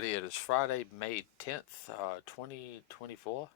everybody. It is Friday, May 10th, 2024.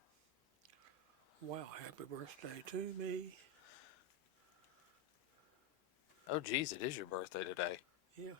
Wow, happy birthday to me. Oh, geez, it is your birthday today. Yeah.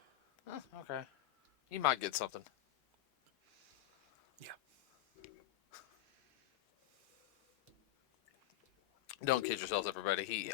Oh, okay. You might get something. Yeah. Don't kid yourselves, everybody.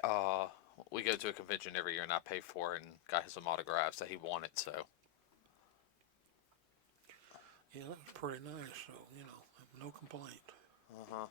We go to a convention every year, and I pay for it and got him some autographs that he wanted, so. Yeah, that was pretty nice, so, no complaint. Uh-huh.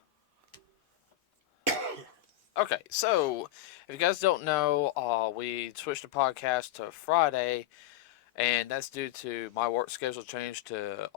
Okay, so if you guys don't know, we switched the podcast to Friday, and that's due to my work schedule change to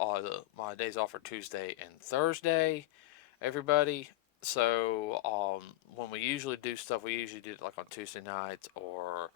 my days off are Tuesday and Thursday. Everybody, so when we usually do stuff, we usually do it like on Tuesday nights or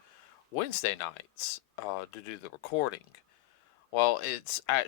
Wednesday nights to do the recording. Well, it's a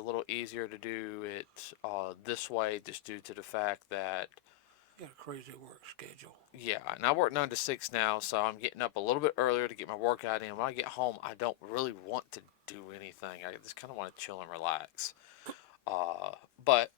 little easier to do it this way, just due to the fact that You got a crazy work schedule. yeah, and I work 9 to 6 now, so I'm getting up a little bit earlier to get my workout in. When I get home, I don't really want to do anything. I just kind of want to chill and relax. But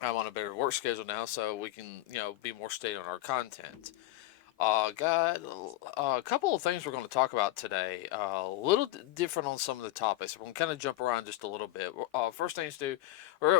I'm on a better work schedule now, so we can be more steady on our content. Got a couple of things we're going to talk about today. A little different on some of the topics. We're going to kind of jump around just a little bit. First things to do,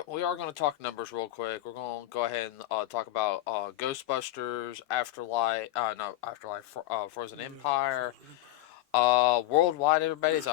we are going to talk numbers real quick. We're going to go ahead and talk about Ghostbusters, Afterlife, no, Afterlife, Frozen Empire. Worldwide, everybody is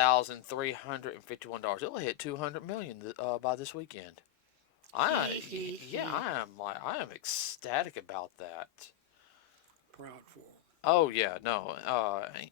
195,216,351. It'll hit 200 million by this weekend. I am ecstatic about that. Proud for them. Oh yeah, no.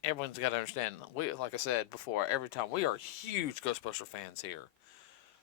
Everyone's got to understand. Like I said before, every time we are huge Ghostbuster fans here.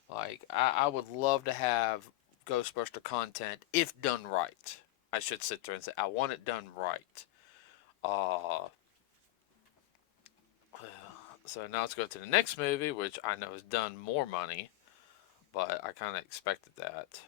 Like I would love to have Ghostbuster content if done right. I should sit there and say I want it done right. Uh, so now let's go to the next movie, which I know has done more money, but I kind of expected that.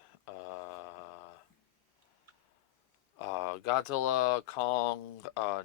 Godzilla, Kong,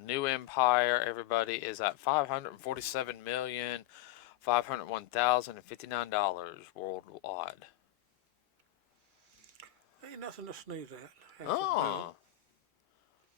New Empire, everybody is at $547,501,059 worldwide. Ain't nothing to sneeze at. Half a bill. Oh,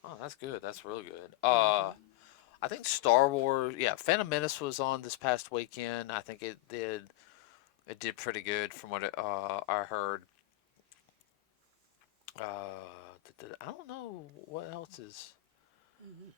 oh, that's good. That's really good. Mm-hmm. I think Star Wars, yeah, Phantom Menace was on this past weekend. I think it did pretty good from what I heard. I don't know what else is. Mm-hmm.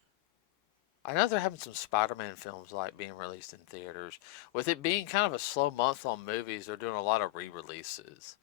I know they're having some Spider-Man films like being released in theaters. With it being kind of a slow month on movies, they're doing a lot of re-releases.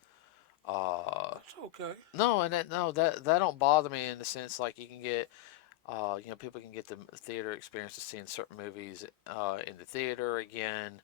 Uh, That's okay. no, and that don't bother me in the sense like you can get, people can get the theater experience of seeing certain movies in the theater again.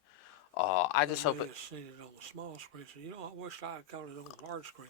I They just may hope it. have seen it on the small screen, so I wish I got it on the large screen.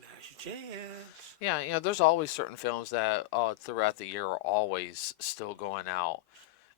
Now's your chance. Yeah, there's always certain films that throughout the year are always still going out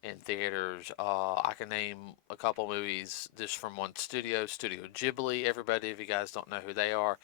in theaters. I can name a couple movies just from one studio, Studio Ghibli. Everybody, if you guys don't know who they are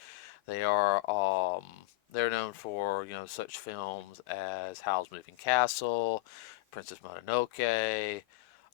they're known for such films as Howl's Moving Castle, Princess Mononoke,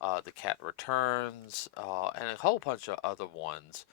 The Cat Returns, and a whole bunch of other ones.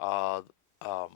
Uh, um,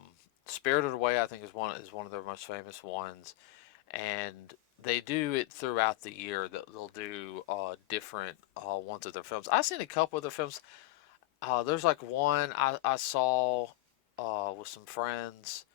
Spirited Away, I think, is one of their most famous ones, and they do it throughout the year. They'll do different ones of their films. I've seen a couple of their films. There's like one I saw with some friends.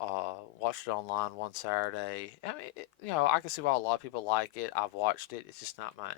Watched it online one Saturday. I mean, I can see why a lot of people like it. I've watched it. It's just not my,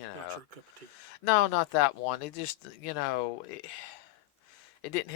Not your cup of tea. No, not that one. It just, it didn't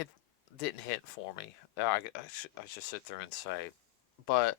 hit for me. I should sit there and say, but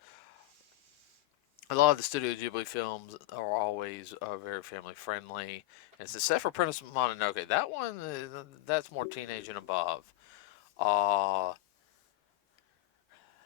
a lot of the Studio Ghibli films are always very family friendly. And except for Princess Mononoke, that one that's more teenage and above. Uh,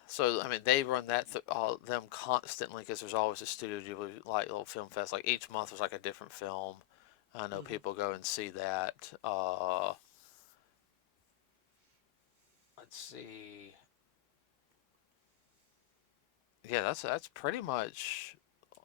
so I mean they run them constantly because there's always a Studio Ghibli like little film fest. Like each month there's like a different film. I know Mm-hmm. people go and see that. Let's see. Yeah, that's pretty much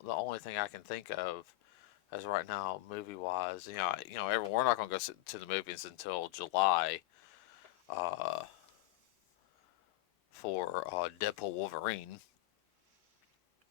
the only thing I can think of as right now, movie wise. Everyone, we're not gonna go to the movies until July, uh, for Deadpool Wolverine.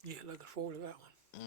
Yeah, looking forward to that one.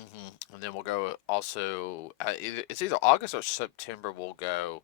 And then we'll go also. It's either August or September. We'll go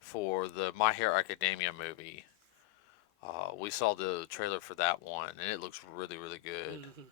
for the My Hero Academia movie. We saw the trailer for that one, and it looks really, really good. Mm-hmm.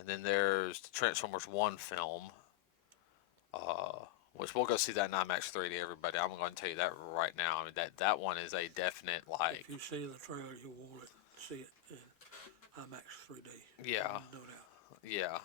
And then there's the Transformers One film, uh, which we'll go see that in IMAX 3D. Everybody, I'm going to tell you that right now. I mean, that one is a definite like. If you see the trailer, you'll want to see it in IMAX 3D. Yeah, No doubt. yeah.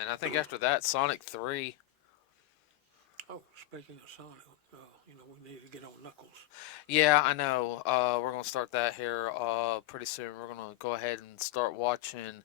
And I think after that, Sonic 3. Oh, speaking of Sonic, we need to get on Knuckles. Yeah, I know. We're gonna start that here pretty soon. We're gonna go ahead and start watching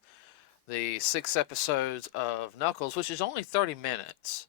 the 6 episodes of Knuckles, which is only 30 minutes.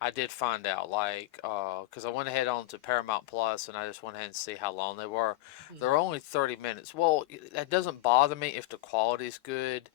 I did find out, like, because I went ahead on to Paramount Plus and I just went ahead and see how long they were. They're only 30 minutes. Well, that doesn't bother me if the quality's good,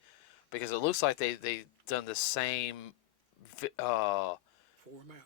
because it looks like they done the same, Format.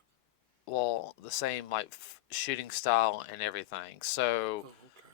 well, the same like shooting style and everything. So, Oh, okay.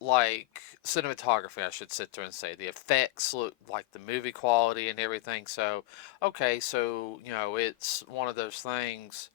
like cinematography, I should sit there and say the effects look like the movie quality and everything. So, okay, so it's one of those things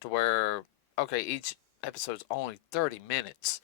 to where okay, each episode's only 30 minutes,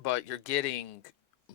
but you're getting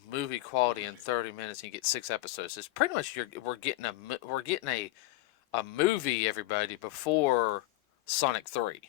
movie quality in 30 minutes, and you get 6 episodes. It's pretty much we're getting a movie, everybody, before Sonic 3,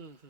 Mm-hmm.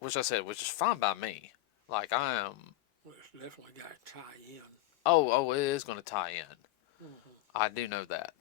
which I said, which is fine by me. Like I am. Well, it's definitely got to tie in. Oh, it is going to tie in. Mm-hmm. I do know that.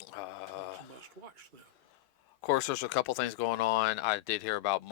It's a must watch, though. Of course, there's a couple things going on. I did hear about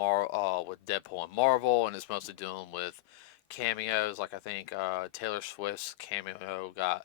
with Deadpool and Marvel, and it's mostly dealing with cameos. Like I think Taylor Swift's cameo got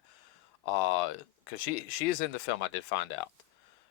because she is in the film. I did find out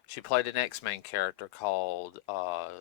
she played an X-Men character called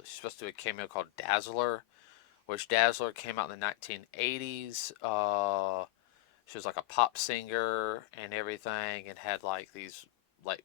she's supposed to do a cameo called Dazzler, which Dazzler came out in the 1980s. She was like a pop singer and everything, and had like these like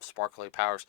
sparkly powers.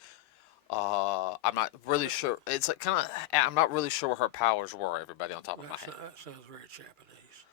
I'm not really sure. It's like kind of. I'm not really sure what her powers were. Everybody on top of my head. That sounds very Japanese.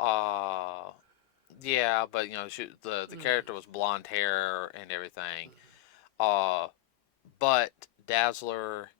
Uh, yeah, but the Mm-hmm. character was blonde hair and everything. Uh, but Dazzler,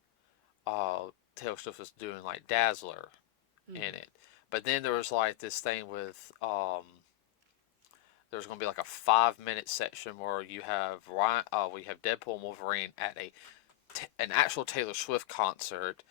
Taylor Swift was doing like Dazzler in Mm-hmm. it. But then there was like this thing with there's going to be like a 5 minute section where you have we have Deadpool and Wolverine at an actual Taylor Swift concert,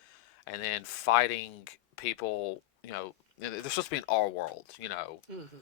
and then fighting people. They're supposed to be in our world. Mm-hmm.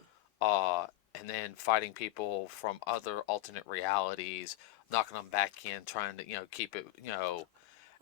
And then fighting people from other alternate realities, knocking them back in, trying to keep it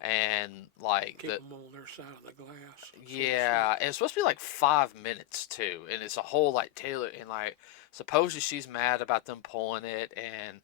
and like Keep them on their side of the glass. yeah, and it's supposed to be like 5 minutes too, and it's a whole like Taylor and like supposedly she's mad about them pulling it, and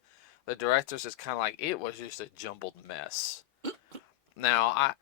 the director's just kind of like it was just a jumbled mess. Now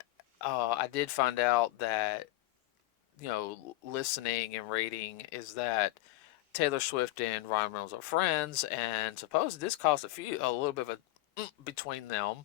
I did find out that listening and reading is that Taylor Swift and Ryan Reynolds are friends, and supposedly this caused a little bit of a between them,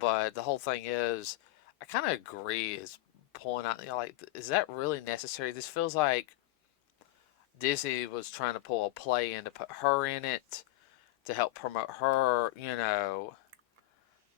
But the whole thing is, I kind of agree. Is pulling out, like, is that really necessary? This feels like Disney was trying to pull a play in to put her in it to help promote her,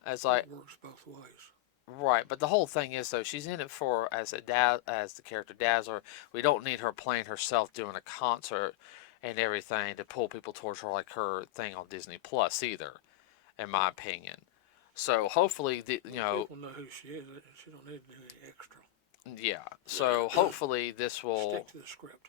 as like It works both ways. right. But the whole thing is though, she's in it for as as the character Dazzler. We don't need her playing herself doing a concert and everything to pull people towards her like her thing on Disney Plus either, in my opinion. So hopefully, People know who she is. She don't need to do any extra. yeah. So hopefully this will Stick to the script.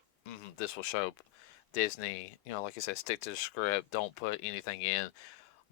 this will show Disney, like I said, stick to the script. Don't put anything in.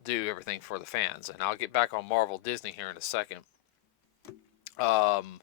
Do everything for the fans. And I'll get back on Marvel Disney here in a second. One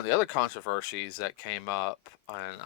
of the other controversies that came up, and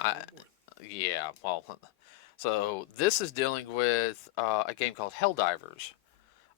yeah, well, so this is dealing with a game called Helldivers.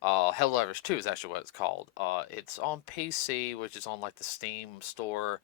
Helldivers 2 is actually what it's called. It's on PC, which is on like the Steam store,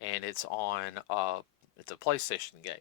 and it's on it's a PlayStation game.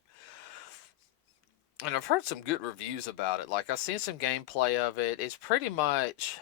And I've heard some good reviews about it. Like I've seen some gameplay of it. It's pretty much,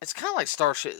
it's kind of like Starship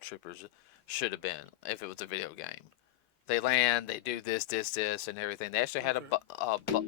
Troopers should have been if it was a video game. They land, they do this, and everything. They actually had Okay.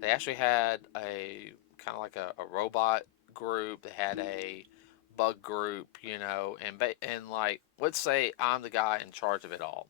they actually had a kind of like a robot group. They had a bug group, and like let's say I'm the guy in charge of it all.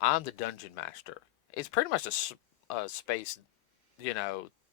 I'm the dungeon master. It's pretty much a space,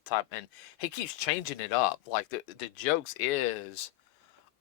type, and he keeps changing it up. Like the jokes is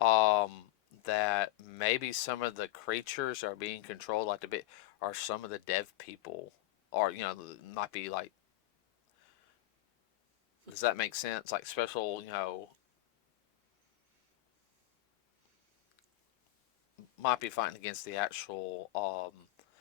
um that maybe some of the creatures are being controlled like the bit are some of the dev people, or might be like, does that make sense, like special, might be fighting against the actual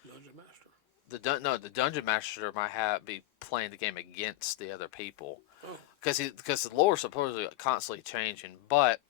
Dungeon Master. the dungeon master might have be playing the game against the other people, Oh. because the lore is supposedly constantly changing. But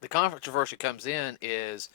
the controversy comes in is,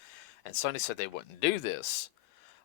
and Sony said they wouldn't do this,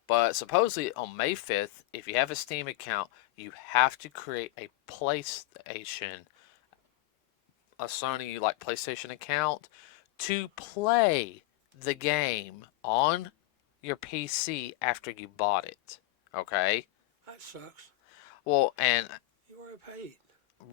but supposedly on May 5th, if you have a Steam account, you have to create a Sony like PlayStation account to play the game on your PC after you bought it. Okay? That sucks. Well, and You already paid.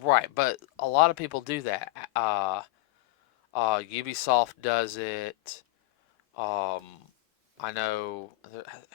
right, but a lot of people do that. Ubisoft does it. I know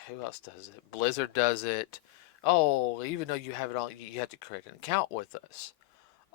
who else does it. Blizzard does it. Oh, even though you have it on, you have to create an account with us.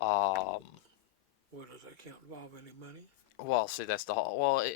Um, Well, does that count involve any money? well, see, that's the whole. Well,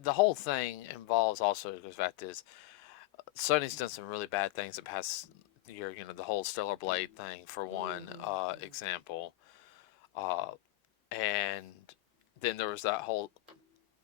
the whole thing involves also the fact is Sony's done some really bad things the past year. The whole Stellar Blade thing for one example, uh, and then there was that whole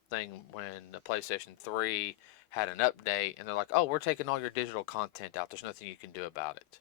thing when the PlayStation 3 had an update, and they're like, "Oh, we're taking all your digital content out. There's nothing you can do about it."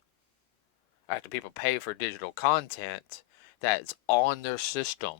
After people pay for digital content that's on their system,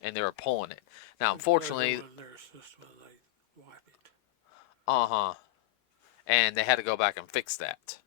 and they were pulling it. Now, They put it unfortunately, on their system and they wipe it. uh huh, and they had to go back and fix that.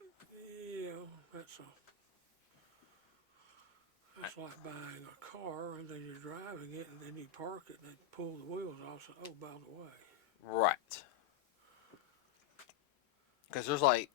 Yeah, that's like buying a car and then you're driving it and then you park it and then pull the wheels off. So, oh, by the way, Right. Because I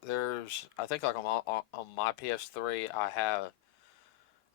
think like on my PS3, I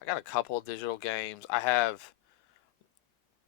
got a couple of digital games. I have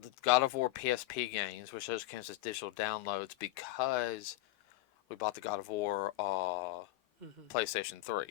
the God of War PSP games, which those counts as digital downloads because we bought the God of War mm-hmm, PlayStation 3.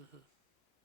mm-hmm.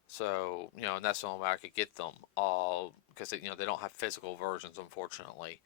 So, and that's the only way I could get them, because they don't have physical versions, unfortunately.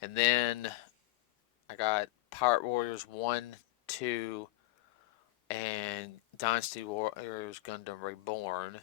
And then I got Pirate Warriors 1, 2, and Dynasty Warriors Gundam Reborn.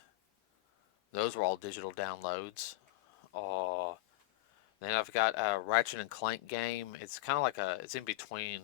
Those were all digital downloads. Uh, then I've got a Ratchet and Clank game. It's kind of like it's in between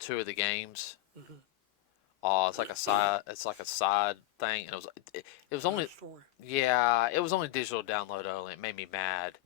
two of the games. Mm-hmm. It's like a side. It's like a side thing, and it was only, Side story. yeah, it was only digital download only. It made me mad.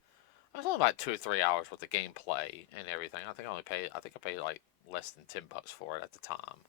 It was only about 2 or 3 hours worth of gameplay and everything. I think I paid like less than $10 for it at the time.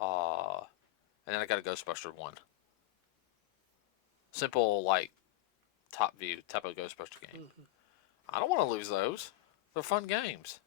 Uh, and then I got a Ghostbuster one. Simple like top view type of Ghostbuster game. Mm-hmm. I don't want to lose those. They're fun games.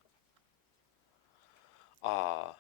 Uh,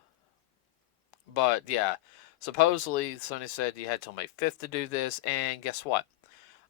but yeah, supposedly Sony said you had till May 5th to do this, and guess what?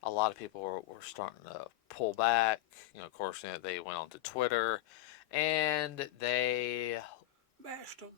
A lot of people were starting to pull back. Of course, they went on to Twitter, and they, Bashed them.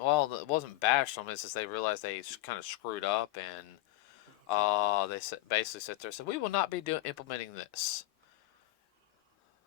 well, it wasn't bashed them. It's just they realized they kind of screwed up, and they basically sat there and said, "We will not be implementing this."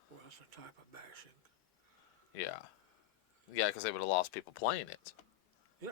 Well, that's a type of bashing. Yeah, yeah, because they would have lost people playing it. Yeah.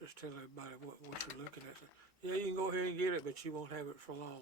Just tell everybody what you're looking at. Yeah, you can go ahead and get it, but you won't have it for long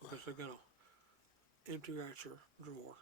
because they're gonna empty out your drawer.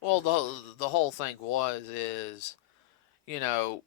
Well, the whole thing is, you know,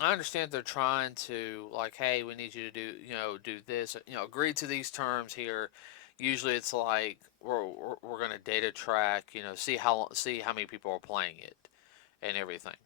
I understand they're trying to like, hey, we need you to do this, agree to these terms here. Usually, it's like we're gonna data track, see how many people are playing it and everything.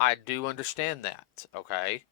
I do understand that, okay,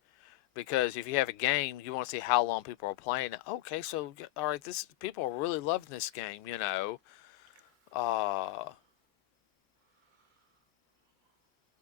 Because if you have a game, you want to see how long people are playing it. Okay, so all right, this people are really loving this game. Uh,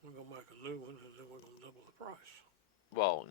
We're gonna make a new one, and then we're gonna double the price. well,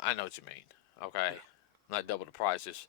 I know what you mean. Okay, Yeah. not double the price, just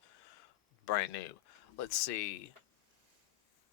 brand new. Let's see.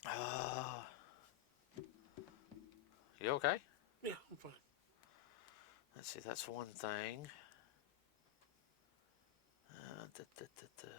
Uh, you okay? Yeah, I'm fine. Let's see. That's one thing. Da, da, da, da.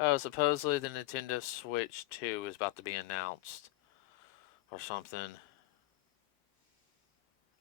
Oh, supposedly the Nintendo Switch 2 is about to be announced or something.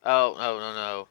Oh, no, no, no.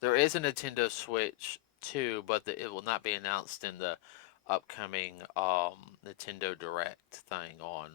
There is a Nintendo Switch 2, but it will not be announced in the upcoming Nintendo Direct thing on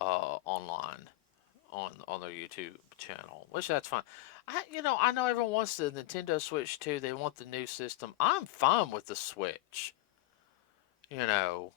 online on their YouTube channel, which that's fine. I know everyone wants the Nintendo Switch 2. They want the new system. I'm fine with the Switch. You know,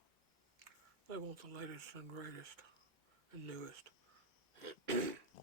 They want the latest and greatest and newest.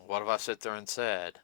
what if I sit there and said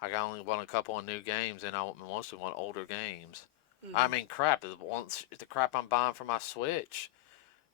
I only want a couple of new games and I mostly want older games? I Mm-hmm. mean, crap. The crap I'm buying for my Switch.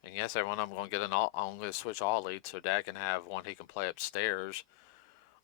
And yes, everyone, I'm going to get I'm going to switch all leads so Dad can have one he can play upstairs.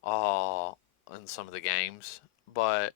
Uh, in some of the games. But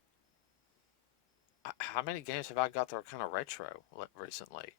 how many games have I got that are kind of retro recently?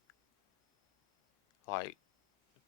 Like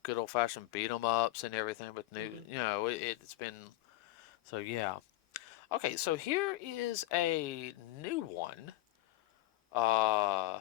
good old fashioned beat 'em ups and everything with new. Mm-hmm. It's been so yeah. Okay, so here is a new one. Uh,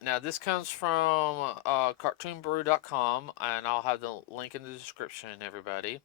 Now this comes from cartoonbrew.com, and I'll have the link in the description, everybody.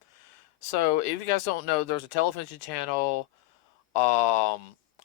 So if you guys don't know, there's a television channel.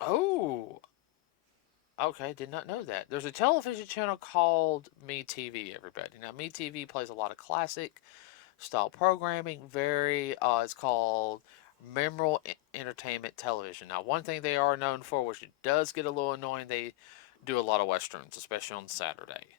Oh, okay, did not know that. There's a television channel called MeTV, everybody. Now, MeTV plays a lot of classic style programming. It's called Memorable Entertainment Television. Now, one thing they are known for, which does get a little annoying, they do a lot of westerns, especially on Saturday.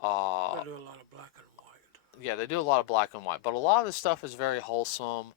They Uh, do a lot of black and white. yeah, they do a lot of black and white, but a lot of the stuff is very wholesome.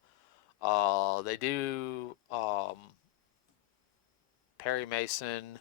They do Perry Mason.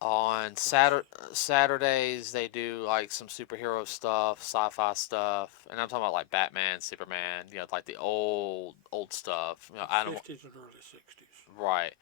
On Saturdays, they do like some superhero stuff, sci-fi stuff, and I'm talking about like Batman, Superman, like the old stuff. The Animal, 50s and early 60s. right?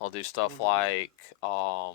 I'll do stuff Wonder Woman. like oh,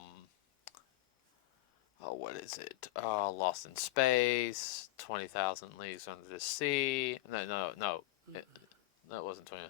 what is it? Lost in Space, 20,000 Leagues Under the Sea. No, no, no, it, Mm-hmm. no, it wasn't 20.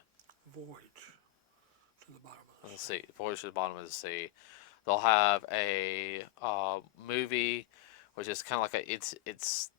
Voyage to the bottom of the Let's sea. see, Voyage to the Bottom of the Sea. They'll have a movie, which is kind of like it's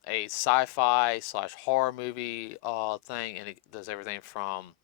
a sci-fi slash horror movie thing, and it does everything from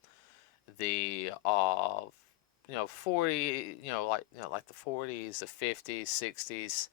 the 40 like the 40s, the 50s, 60s,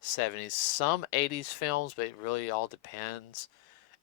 70s, some 80s films, but it really all depends.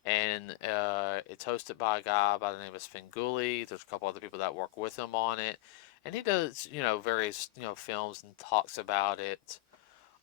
And it's hosted by a guy by the name of Svengoolie. There's a couple other people that work with him on it, and he does various films and talks about it.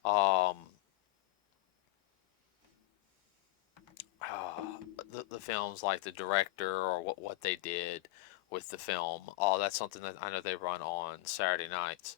Um, uh, the films like the director or what they did with the film. Oh, that's something that I know they run on Saturday nights.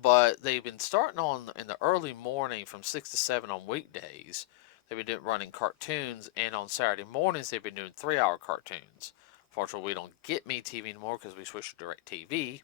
But they've been starting on in the early morning from 6 to 7 on weekdays. They've been running cartoons, and on Saturday mornings they've been doing 3-hour cartoons. Fortunately, we don't get MeTV anymore because we switched to DirecTV.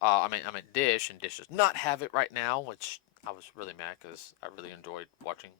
I mean Dish, and Dish does not have it right now, which I was really mad because I really enjoyed watching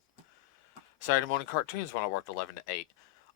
Saturday morning cartoons when I worked 11 to 8.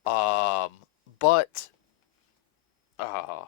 But uh,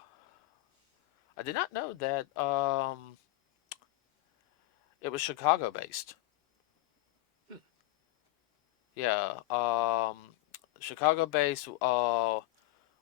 I did not know that it was Chicago based. Yeah, Chicago-based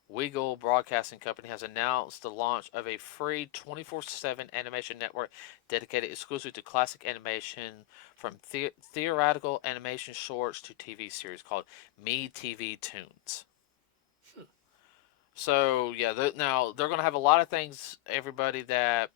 Weagle Broadcasting Company has announced the launch of a free 24/7 animation network dedicated exclusively to classic animation, from theoretical animation shorts to TV series, called METVTOONS. Hmm. So yeah, now they're gonna have a lot of things. Everybody that,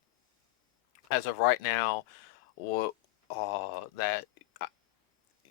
as of right now, that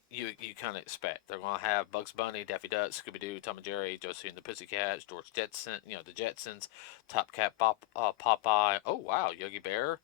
you kind of expect. They're going to have Bugs Bunny, Daffy Duck, Scooby Doo, Tom and Jerry, Josie and the Pussycats, George Jetson, the Jetsons, Top Cat, Popeye. Oh wow, Yogi Bear,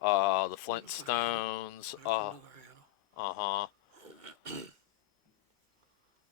the Flintstones. There's another handle. Uh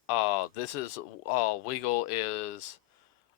huh. This is Weagle is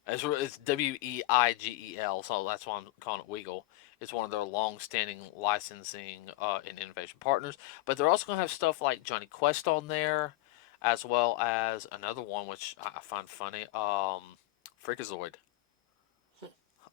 it's WEIGEL, so that's why I'm calling it Weagle. It's one of their long-standing licensing and innovation partners. But they're also going to have stuff like Johnny Quest on there, as well as another one which I find funny, Freakazoid.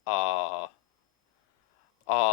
Uh,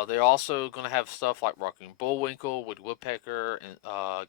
they're also going to have stuff like Rocking Bullwinkle, Woody Woodpecker, and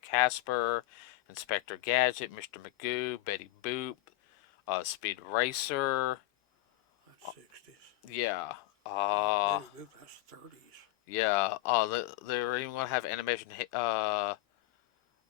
Casper, Inspector Gadget, Mr. Magoo, Betty Boop, Speed Racer. That's 60s. Yeah. Betty Boop, that's 30s. Yeah. They're even going to have animation.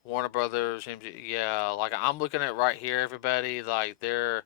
Warner Brothers. Yeah. Like I'm looking at right here, everybody. Like they're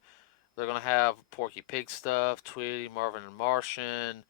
going to have Porky Pig stuff, Tweety, Marvin and Martian.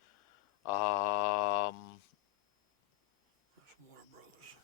That's Warner Brothers.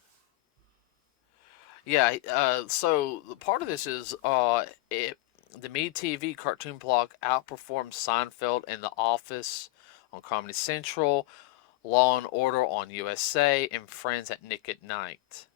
Yeah. So part of this is the MeTV cartoon block outperformed Seinfeld and The Office on Comedy Central, Law and Order on USA, and Friends at Nick at Night.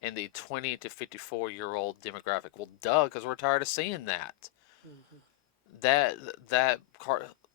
In the 20 to 54-year-old demographic. Well, duh, because we're tired of seeing that. Mm-hmm. That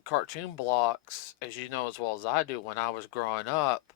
cartoon blocks, as you know as well as I do, when I was growing up,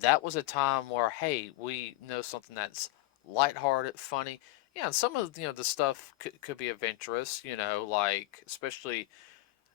that was a time where, hey, we know something that's lighthearted, funny. Yeah, and some of the stuff could be of interest. Like especially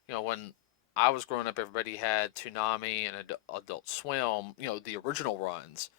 when I was growing up, everybody had Toonami and Adult Swim. The original runs.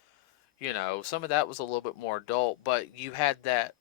Some of that was a little bit more adult, but you had that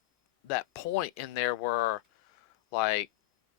point in there where, like,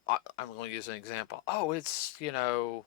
I'm going to use an example. Oh, it's I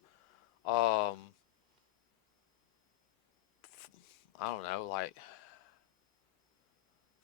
don't know, like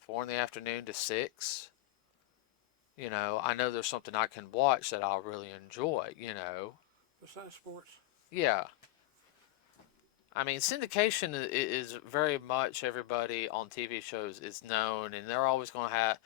4 in the afternoon to 6. I know there's something I can watch that I'll really enjoy. Besides sports? Yeah. I mean, syndication is very much everybody on TV shows is known, and they're always going to have.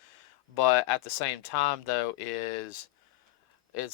But at the same time, though, it's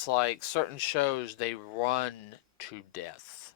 like certain shows they run to death.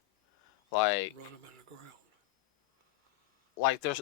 Like Run them in the ground.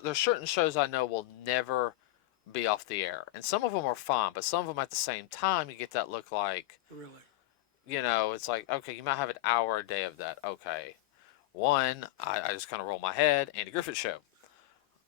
there's certain shows I know will never be off the air, and some of them are fine, but some of them at the same time you get that look like. Really? It's like, okay, you might have an hour a day of that. Okay. One, I just kind of roll my head. Andy Griffith Show.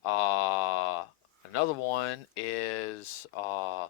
Another one is I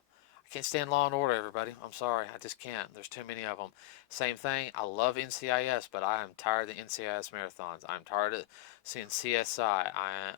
can't stand Law and Order. Everybody, I'm sorry, I just can't. There's too many of them. Same thing. I love NCIS, but I am tired of the NCIS marathons. I'm tired of seeing CSI.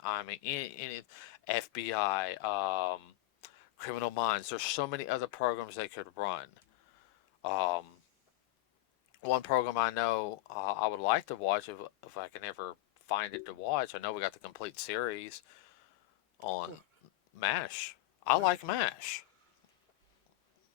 I'm in FBI, Criminal Minds. There's so many other programs they could run. Um, One program I know I would like to watch if I can ever find it to watch. I know we got the complete series on MASH. I like MASH.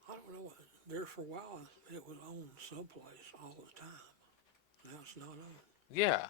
I don't know. There for a while, it was on someplace all the time. Now it's not on. Yeah.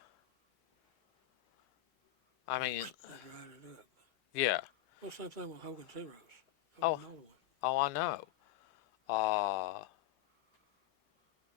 I mean, They dried it up. yeah. Well, same thing with Hogan's Heroes. Oh, oh, I know.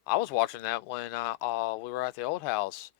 I was watching that when we were at the old house.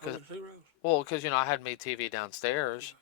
Hogan's Heroes? Well, because I had me TV downstairs.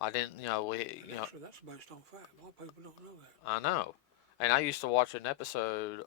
Yeah. I didn't, Actually, that's based on fact. A lot of people don't know that. I know, and I used to watch an episode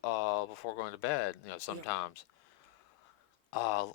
before going to bed. Sometimes. Yeah.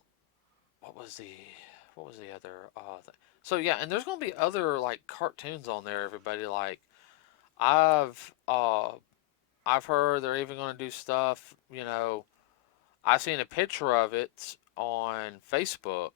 What was the other thing? So yeah, and there's gonna be other like cartoons on there. Everybody like, I've heard they're even gonna do stuff. I've seen a picture of it on Facebook.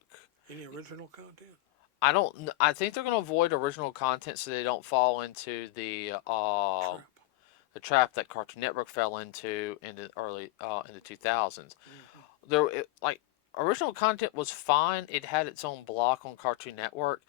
Any original content? I think they're going to avoid original content so they don't fall into the trap that Cartoon Network fell into in the early in the 2000s. Like original content was fine. It had its own block on Cartoon Network,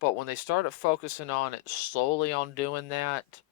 but when they started focusing on it slowly on doing that,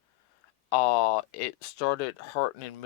it started hurting and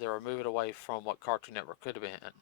they were moving away from what Cartoon Network could have been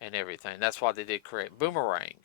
and everything. That's why they did create Boomerang.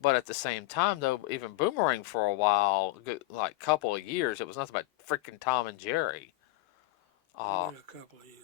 But at the same time, though, even Boomerang for a while, like couple of years, it was nothing but freaking Tom and Jerry. What do you Uh, mean a couple of years?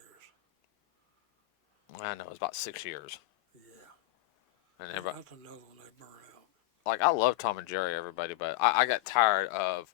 I know it was about 6 years, Yeah. and everybody, That's another one they burn out. like I love Tom and Jerry, everybody, but I got tired of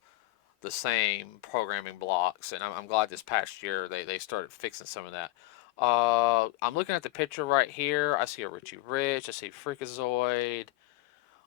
the same programming blocks, and I'm glad this past year they started fixing some of that. I'm looking at the picture right here. I see a Richie Rich. I see Freakazoid.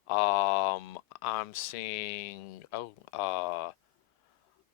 I'm seeing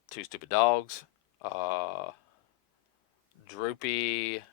Two Stupid Dogs. Uh, Droopy.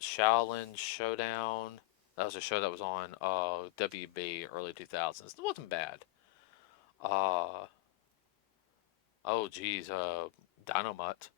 Shaolin Showdown. That was a show that was on WB early 2000s. It wasn't bad. Uh, oh geez, Dynamite.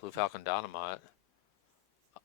Blue Falcon Dynamite.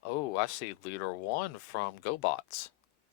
Oh, I see Leader One from GoBots.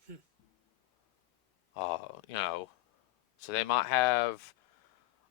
Hmm. You know, so they might have.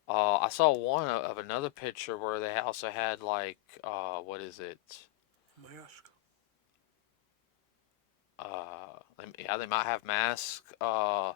I saw one of another picture where they also had like, what is it? Mask. Yeah, they might have Mask. And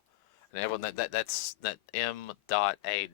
everyone that's that M.A.S.K.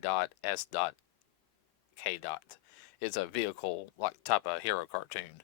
is a vehicle like type of hero cartoon.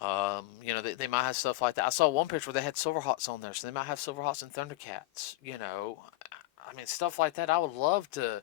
They might have stuff like that. I saw one picture where they had Silverhawks on there, so they might have Silverhawks and Thundercats. I mean, stuff like that. I would love to.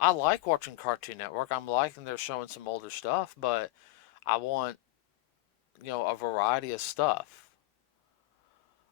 I like watching Cartoon Network. I'm liking they're showing some older stuff, but I want a variety of stuff.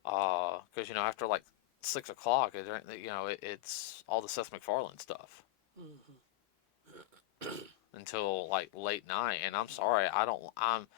Because after like 6 o'clock, it's all the Seth MacFarlane stuff Mm-hmm. until like late night. And I'm sorry, I don't. I'm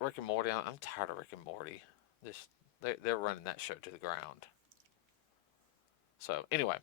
Rick and Morty. I'm tired of Rick and Morty. This they're running that show to the ground. So anyway,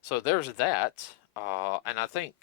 so there's that. And I think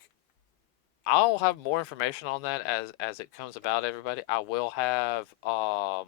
I'll have more information on that as it comes about. Everybody, I will have I'll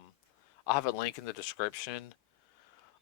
have a link in the description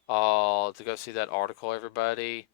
to go see that article. Everybody,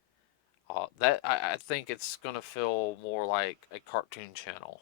that I think it's gonna feel more like a cartoon channel.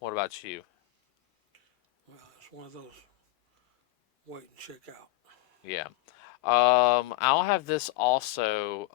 What about you? Well, it's one of those wait and check out. Yeah. I'll have this also.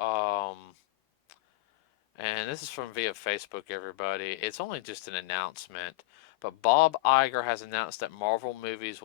And this is from via Facebook, everybody. It's only just an announcement, but Bob Iger has announced that Marvel Studios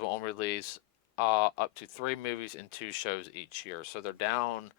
will only release up to 3 movies and 2 shows each year. So they're down,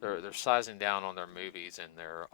they're sizing down on their movies and their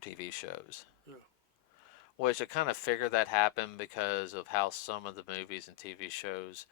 TV shows. Yeah. Which I kind of figured that happened because of how some of the movies and TV shows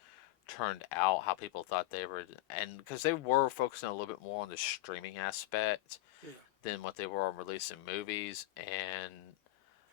turned out, how people thought they were, and because they were focusing a little bit more on the streaming aspect Yeah. than what they were on releasing movies. And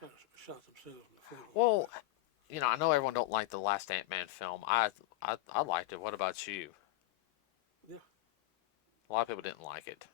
Kind of shot themselves in the foot a little well, bit. I know everyone don't like the last Ant-Man film. I liked it. What about you? Yeah. A lot of people didn't like it.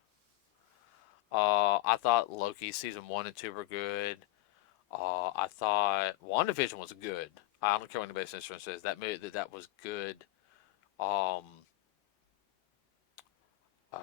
I thought Loki season 1 and 2 were good. I thought WandaVision was good. I don't care what anybody says that movie that was good. Um, uh,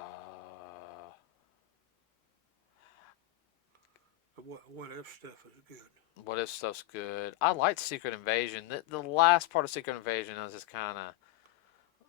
The what if stuff is good. what if stuff's good? I liked Secret Invasion. The last part of Secret Invasion was just kind of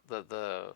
the the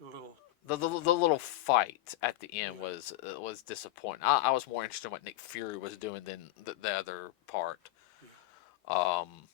A little. the little fight at the end Yeah. was disappointing. I was more interested in what Nick Fury was doing than the other part. Yeah. Um,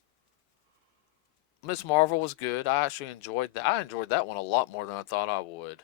Miss Marvel was good. I actually enjoyed that. I enjoyed that one a lot more than I thought I would.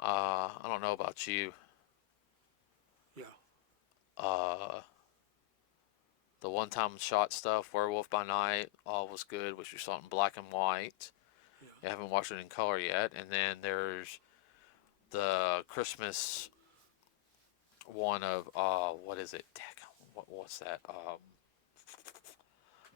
I don't know about you. Yeah. Uh, the one time shot stuff, Werewolf by Night, all was good, which we saw in black and white. Yeah. You haven't watched it in color yet. And then there's the Christmas one of what is it? What's that?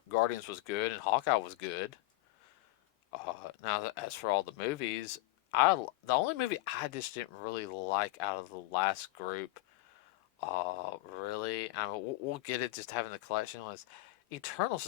Guardians was good and Hawkeye was good. Now as for all the movies, the only movie I just didn't really like out of the last group, really, I mean, we'll get it. Just having the collection was Eternals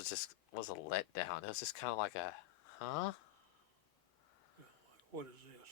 was a letdown. It was just kind of like a, huh? Like, what is this?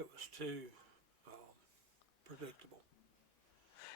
It was too predictable.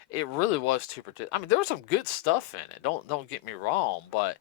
It really was too predictable. I mean, there was some good stuff in it. Don't get me wrong, but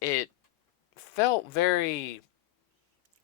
it felt very.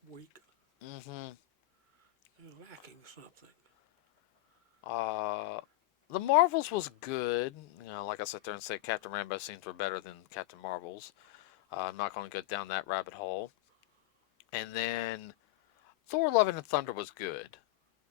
Weak. Mm-hmm. They're lacking something. Uh, the Marvels was good. You know, like I sat there and said, Captain Rainbow scenes were better than Captain Marvels. I'm not going to go down that rabbit hole. And then Thor: Love and Thunder was good.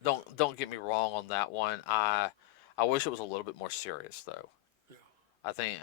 Don't get me wrong on that one. I wish it was a little bit more serious though. Yeah. I think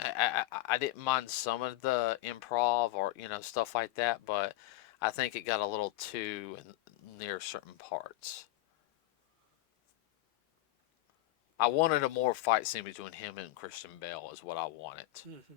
I didn't mind some of the improv or stuff like that, but I think it got a little too near certain parts. I wanted a more fight scene between him and Christian Bale is what I wanted. Mm-hmm.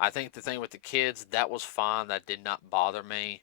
I think the thing with the kids that was fine. That did not bother me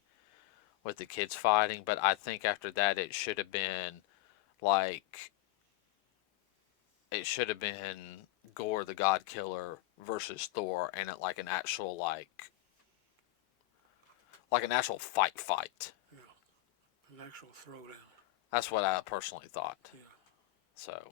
with the kids fighting, but I think after that like it should have been Gore the God Killer versus Thor, and it like an actual like an actual fight. Yeah. An actual throwdown. That's what I personally thought. Yeah. So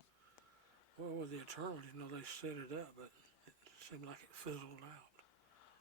Well, with the Eternals, they set it up, but it seemed like it fizzled out.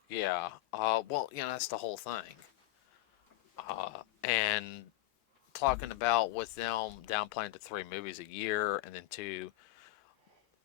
yeah, well, that's the whole thing. And talking about with them downplaying to 3 movies a year, and then two,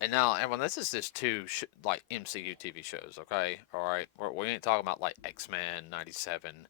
and now everyone, this is just two like MCU TV shows, okay? All right, we ain't talking about like X-Men '97,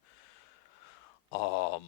or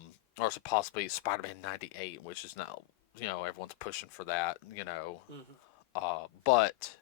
possibly Spider-Man '98, which is now everyone's pushing for that, Mm-hmm. but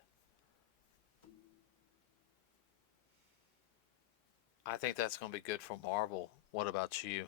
I think that's going to be good for Marvel. What about you?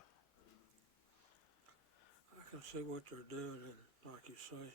I can see what they're doing, and like you say,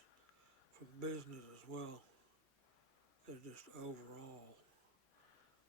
for business as well. It's just overall,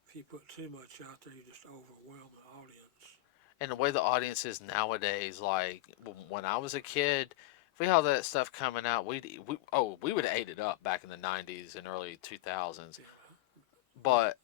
if you put too much out there, you just overwhelm the audience. And the way the audience is nowadays, like when I was a kid, if we had that stuff coming out, we would have ate it up back in the '90s and early 2000s. Yeah. But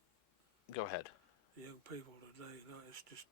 But go ahead. young people today, it's just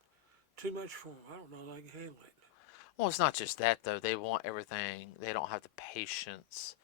too much for them. I don't know they can handle it. Well, it's not just that though. They want everything. They don't have the patience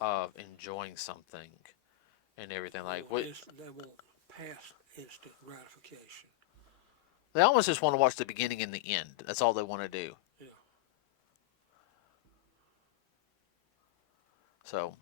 of enjoying something and everything. Like what They want past instant gratification. they almost just want to watch the beginning and the end. That's all they want to do. Yeah. So,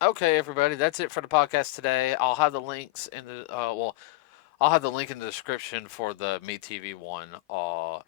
okay, everybody, that's it for the podcast today. I'll have the links in the I'll have the link in the description for the MeTV one,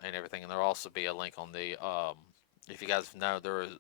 and everything, and there'll also be a link on the if you guys know there is.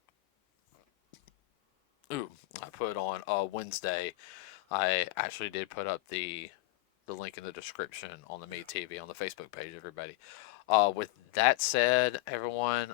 Ooh, I put on Wednesday. I actually did put up the link in the description on the MeTV on the Facebook page. Everybody. With that said, everyone,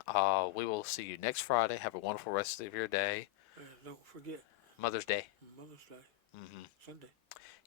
we will see you next Friday. Have a wonderful rest of your day. And don't forget Mother's Day. Mother's Day, Mm-hmm. Sunday.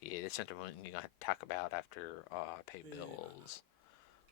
Yeah, that's something you're gonna have to talk about after I pay Yeah. bills.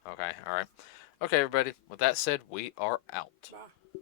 Okay, all right. Okay, everybody. With that said, we are out. Bye.